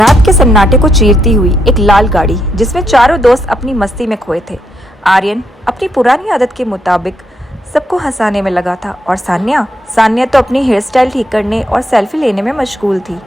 रात के सन्नाटे को चीरती हुई एक लाल गाड़ी जिसमें चारों दोस्त अपनी मस्ती में खोए थे। आर्यन अपनी पुरानी आदत के मुताबिक सबको हंसाने में लगा था और सान्या सान्या तो अपनी हेयर स्टाइल ठीक करने और सेल्फी लेने में मशगूल थी।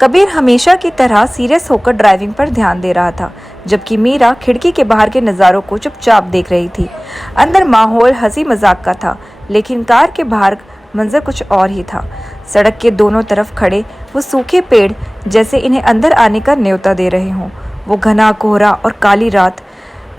कबीर हमेशा की तरह सीरियस होकर ड्राइविंग पर ध्यान दे रहा था, जबकि मीरा खिड़की के बाहर के नज़ारों को चुपचाप देख रही थी। अंदर माहौल हंसी मजाक का था, लेकिन कार के बाहर मंजर कुछ और ही था। सड़क के दोनों तरफ खड़े वो सूखे पेड़ जैसे इन्हें अंदर आने का न्योता दे रहे हों। वो घना कोहरा और काली रात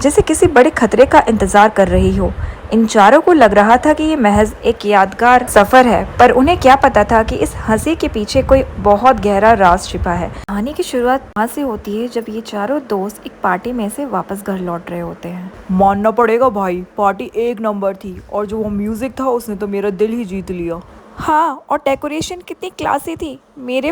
जैसे किसी बड़े खतरे का इंतजार कर रही हो। इन चारों को लग रहा था कि ये महज एक यादगार सफर है, पर उन्हें क्या पता था कि इस हंसी के पीछे कोई बहुत गहरा राज छिपा है। कहानी की शुरुआत वहाँ से होती है जब ये चारों दोस्त एक पार्टी में से वापस घर लौट रहे होते हैं। मानना पड़ेगा भाई, पार्टी एक नंबर थी और जो वो म्यूजिक था उसने तो मेरा दिल ही जीत लिया। हाँ, और डेकोरेशन कितनी क्लासी थी। मेरे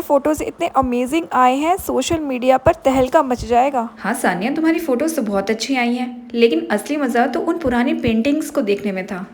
फोटोज इतने अमेजिंग आए हैं, सोशल मीडिया पर तहलका मच जाएगा। हाँ सानिया, तुम्हारी फोटोज तो बहुत अच्छी आई हैं, लेकिन असली मज़ा तो उन पुरानी पेंटिंग्स को देखने में था।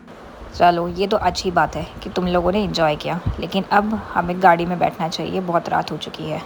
चलो, ये तो अच्छी बात है कि तुम लोगों ने एंजॉय किया, लेकिन अब हमें गाड़ी में बैठना चाहिए, बहुत रात हो चुकी है।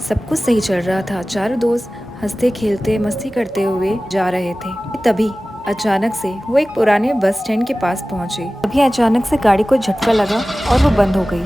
सब कुछ सही चल रहा था। चारों दोस्त हंसते खेलते मस्ती करते हुए जा रहे थे। तभी अचानक से वो एक पुराने बस स्टैंड के पास पहुंचे। तभी अचानक से गाड़ी को झटका लगा और वो बंद हो गई।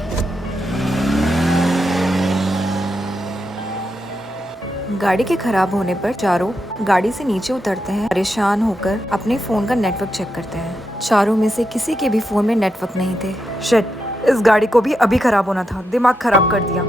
गाड़ी के खराब होने पर चारों गाड़ी से नीचे उतरते हैं। परेशान होकर अपने फोन का नेटवर्क चेक करते हैं। चारों में से किसी के भी फोन में नेटवर्क नहीं थे। शिट, इस गाड़ी को भी अभी खराब होना था, दिमाग खराब कर दिया।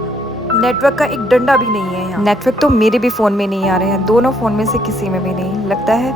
नेटवर्क का एक डंडा भी नहीं है यहाँ। नेटवर्क तो मेरे भी फोन में नहीं आ रहे हैं, दोनों फोन में से किसी में भी नहीं। लगता है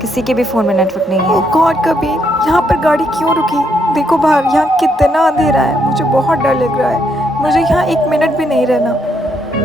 किसी के भी फोन में नेटवर्क नहीं है। ओह गॉड, कबीर यहाँ पर गाड़ी क्यों रुकी? देखो बाहर, यहाँ कितना अंधेरा है, मुझे बहुत डर लग रहा है। मुझे यहाँ एक मिनट भी नहीं रहना।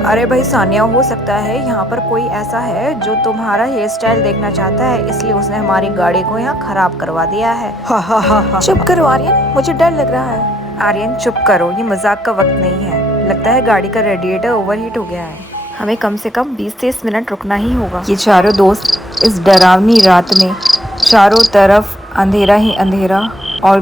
अरे भाई सानिया, हो सकता है यहाँ पर कोई ऐसा है जो तुम्हारा हेयर स्टाइल देखना चाहता है, इसलिए उसने हमारी गाड़ी को यहाँ खराब करवा दिया है। हा हा हा हा। चुप करो आर्यन, मुझे डर लग रहा है। आर्यन चुप करो, ये मजाक का वक्त नहीं है। लगता है गाड़ी का रेडिएटर ओवरहीट हो गया है। हमें कम से कम 20-30 मिनट रुकना ही होगा। ये चारों दोस्त इस डरावनी रात में, चारों तरफ अंधेरा ही अंधेरा और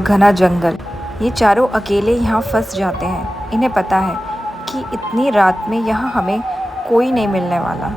घना जंगल, ये चारों अकेले यहाँ फंस जाते हैं। इन्हें पता है कि इतनी रात में यहाँ हमें कोई नहीं मिलने वाला।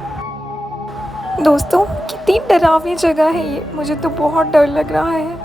दोस्तों, कितनी डरावनी जगह है ये, मुझे तो बहुत डर लग रहा है।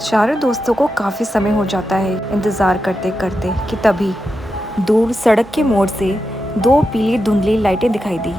चारों दोस्तों को काफ़ी समय हो जाता है इंतज़ार करते करते कि तभी दूर सड़क के मोड़ से दो पीली धुंधली लाइटें दिखाई दी।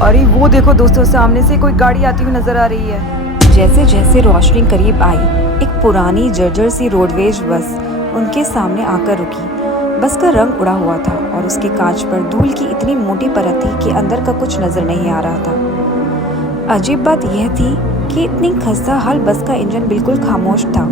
अरे वो देखो दोस्तों, सामने से कोई गाड़ी आती हुई नजर आ रही है। जैसे जैसे रोशनी करीब आई, एक पुरानी जर्जर सी रोडवेज बस उनके सामने आकर रुकी। बस का रंग उड़ा हुआ था और उसके कांच पर धूल की इतनी मोटी परत थी कि अंदर का कुछ नजर नहीं आ रहा था। अजीब बात यह थी कि इतनी खस्ता हाल बस का इंजन बिल्कुल खामोश था।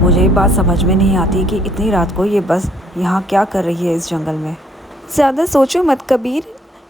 मुझे ये बात समझ में नहीं आती कि इतनी रात को ये बस यहाँ क्या कर रही है इस जंगल में। ज़्यादा सोचो मत कबीर,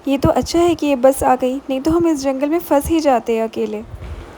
ये तो अच्छा है कि ये बस आ गई, नहीं तो हम इस जंगल में फंस ही जाते हैं अकेले।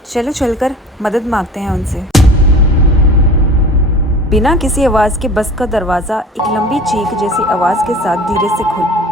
चलो चलकर मदद मांगते हैं उनसे। बिना किसी आवाज़ के बस का दरवाज़ा एक लंबी चीख जैसी आवाज़ के साथ धीरे से खुला।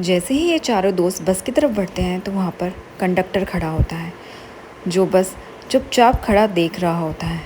जैसे ही ये चारों दोस्त बस की तरफ बढ़ते हैं तो वहाँ पर कंडक्टर खड़ा होता है, जो बस चुपचाप खड़ा देख रहा होता है।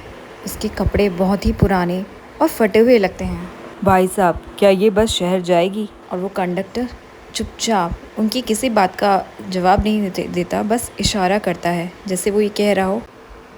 उसके कपड़े बहुत ही पुराने और फटे हुए लगते हैं। भाई साहब, क्या ये बस शहर जाएगी? और वो कंडक्टर चुपचाप उनकी किसी बात का जवाब नहीं देता, बस इशारा करता है जैसे वो ये कह रहा हो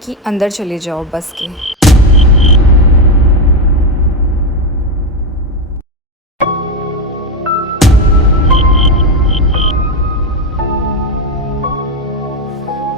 कि अंदर चले जाओ बस के।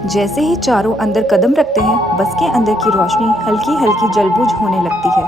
जैसे ही चारों अंदर कदम रखते हैं, बस के अंदर की रोशनी हल्की हल्की जलबुझ होने लगती है।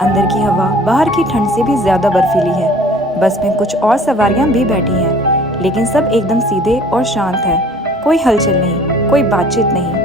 अंदर की हवा बाहर की ठंड से भी ज़्यादा बर्फीली है। बस में कुछ और सवारियां भी बैठी हैं, लेकिन सब एकदम सीधे और शांत है। कोई हलचल नहीं, कोई बातचीत नहीं।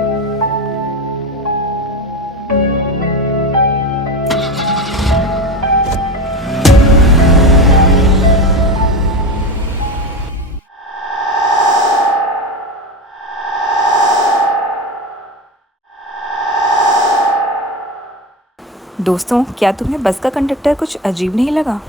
दोस्तों, क्या तुम्हें बस का कंडक्टर कुछ अजीब नहीं लगा?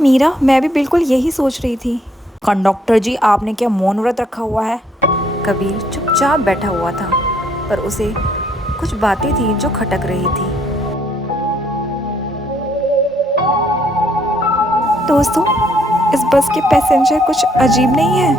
मीरा, मैं भी बिल्कुल यही सोच रही थी। कंडक्टर जी, आपने क्या मौन व्रत रखा हुआ है? कबीर चुपचाप बैठा हुआ था, पर उसे कुछ बातें थी जो खटक रही थी। दोस्तों, इस बस के पैसेंजर कुछ अजीब नहीं है?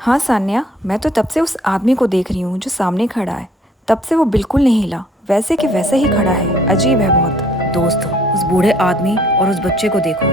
हाँ सान्या, मैं तो तब से उस आदमी को देख रही हूँ जो सामने खड़ा है। तब से वो बिल्कुल नहीं हिला, वैसे कि वैसे ही खड़ा है। अजीब है बहुत। दोस्तों, उस बूढ़े आदमी और उस बच्चे को देखो,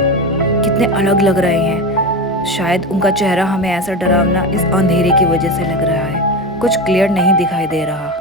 कितने अलग लग रहे हैं। शायद उनका चेहरा हमें ऐसा डरावना इस अंधेरे की वजह से लग रहा है, कुछ क्लियर नहीं दिखाई दे रहा।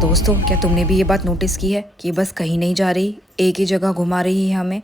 दोस्तों, क्या तुमने भी ये बात नोटिस की है कि बस कहीं नहीं जा रही, एक ही जगह घुमा रही है हमें।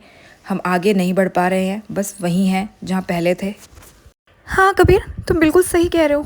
हम आगे नहीं बढ़ पा रहे हैं, बस वहीं हैं जहाँ पहले थे। हाँ कबीर, तुम बिल्कुल सही कह रहे हो।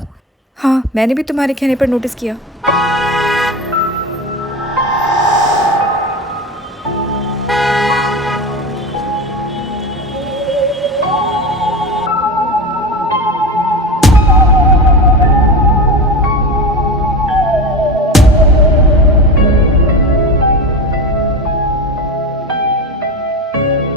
हाँ, मैंने भी तुम्हारे कहने पर नोटिस किया।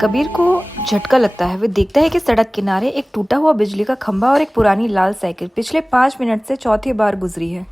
कबीर को झटका लगता है। वे देखता है कि सड़क किनारे एक टूटा हुआ बिजली का खंभा और एक पुरानी लाल साइकिल पिछले 5 मिनट से चौथी बार गुजरी है।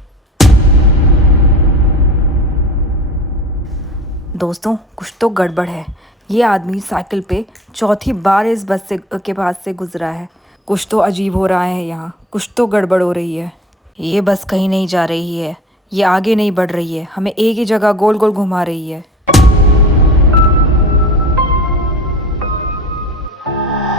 दोस्तों, कुछ तो गड़बड़ है। ये आदमी साइकिल पे चौथी बार इस बस के पास से गुजरा है। कुछ तो अजीब हो रहा है यहाँ, कुछ तो गड़बड़ हो रही है। ये बस कहीं नहीं जा रही है, ये आगे नहीं बढ़ रही है, हमें एक ही जगह गोल गोल घुमा रही है।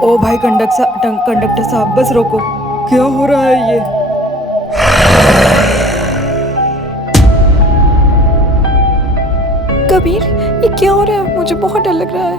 ओ भाई कंडक्टर साहब, बस रोको। क्या हो रहा है ये? कबीर, ये क्या हो रहा है? मुझे बहुत डर लग रहा है।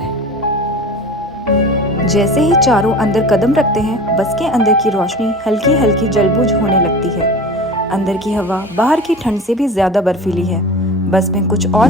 जैसे ही चारों अंदर कदम रखते हैं, बस के अंदर की रोशनी हल्की हल्की जलबुझ होने लगती है। अंदर की हवा बाहर की ठंड से भी ज्यादा बर्फीली है। बस में कुछ और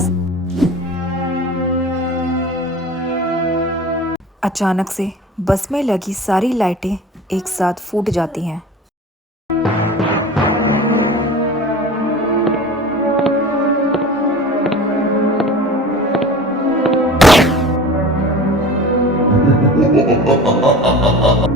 अचानक से बस में लगी सारी लाइटें एक साथ फूट जाती हैं।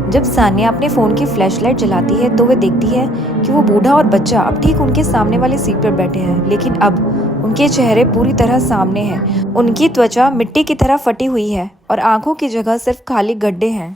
जब सान्या अपने फोन की फ्लैशलाइट जलाती है तो वे देखती है कि वो बूढ़ा और बच्चा अब ठीक उनके सामने वाली सीट पर बैठे हैं, लेकिन अब उनके चेहरे पूरी तरह सामने हैं। उनकी त्वचा मिट्टी की तरह फटी हुई है और आंखों की जगह सिर्फ खाली गड्ढे हैं।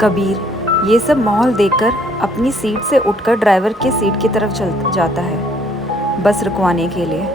कबीर ये सब माहौल देखकर अपनी सीट से उठकर ड्राइवर के सीट की तरफ चल जाता है बस रुकवाने के लिए,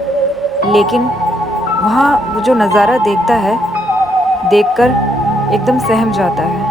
लेकिन वहाँ वो जो नज़ारा देखता है, देखकर एकदम सहम जाता है।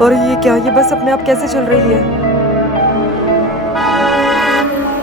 और ये क्या? ये बस अपने आप कैसे चल रही है?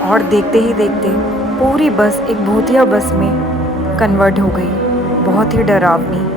और देखते ही देखते पूरी बस एक भूतिया बस में कन्वर्ट हो गई, बहुत ही डरावनी।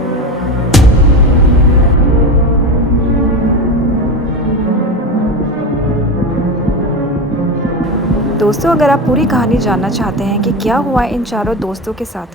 दोस्तों, अगर आप पूरी कहानी जानना चाहते हैं कि क्या हुआ इन चारों दोस्तों के साथ,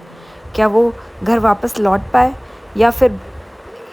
क्या वो घर वापस लौट पाए या फिर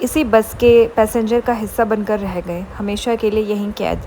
इसी बस के पैसेंजर का हिस्सा बनकर रह गए हमेशा के लिए यहीं कैद,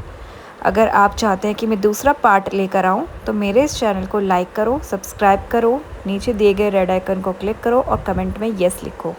अगर आप चाहते हैं कि मैं दूसरा पार्ट लेकर आऊं तो मेरे इस चैनल को लाइक करो, सब्सक्राइब करो, नीचे दिए गए रेड आइकन को क्लिक करो और कमेंट में यस लिखो।